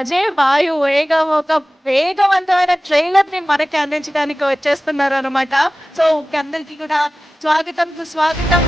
అజయ్ వాయు వేగం ఒక వేగవంతమైన ట్రైలర్ ని మనకి అందించడానికి వచ్చేస్తున్నారు అనమాట. సో అందరికి కూడా స్వాగతం సుస్వాగతం.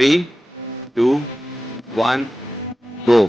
3, 2, 1, go.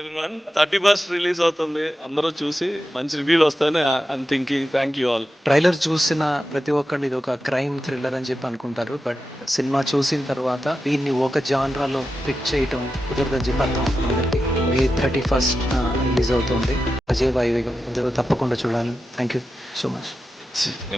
ఎవ్రీవన్ 31st రిలీజ్ అవుతుంది. అందరూ చూసి మంచి రివ్యూలు వస్తాయని I'm thinking. Thank you all. Trailer చూసిన ప్రతి ఒక్కళ్ళు ఇది ఒక క్రైమ్ థ్రిల్లర్ అని చెప్పి అనుకుంటారు, బట్ సినిమా చూసిన తర్వాత దీన్ని ఒక జాన్రాలో పిక్ చేయటం కుదరదని చెప్పి అర్థం అవుతుంది. May 31st రిలీజ్ అవుతుంది. అజయ్ వాయువేగం అందరూ తప్పకుండా చూడాలి. Thank you so much.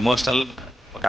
Emotional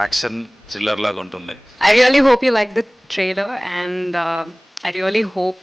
action thriller లాగా ఉంటుంది. I really hope you like the trailer, and I really hope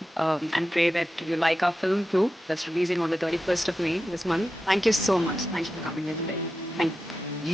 and pray that you like our film too. That's releasing on the 31st of May this month. Thank you so much. Thank you for coming here today. Thank you.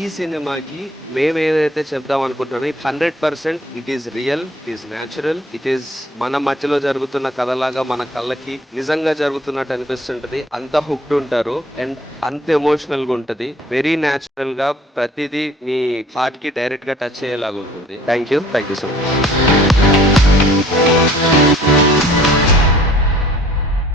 ఈ సినిమాకి మేము ఏదైతే చెప్దాం అనుకుంటున్నామో 100% it is real, it is natural, it is మన మధ్యలో జరుగుతున్న కథలాగా మన కళ్ళకి నిజంగా జరుగుతున్నట్టు అనిపిస్తుంటది. అంత హుక్డ్ ఉంటారు అండ్ అంత ఎమోషనల్ గా ఉంటది. వెరీ న్యాచురల్ గా ప్రతిదీ మీ హార్ట్ కి డైరెక్ట్ గా టచ్ అయ్యేలాగా ఉంటుంది. Thank you so much.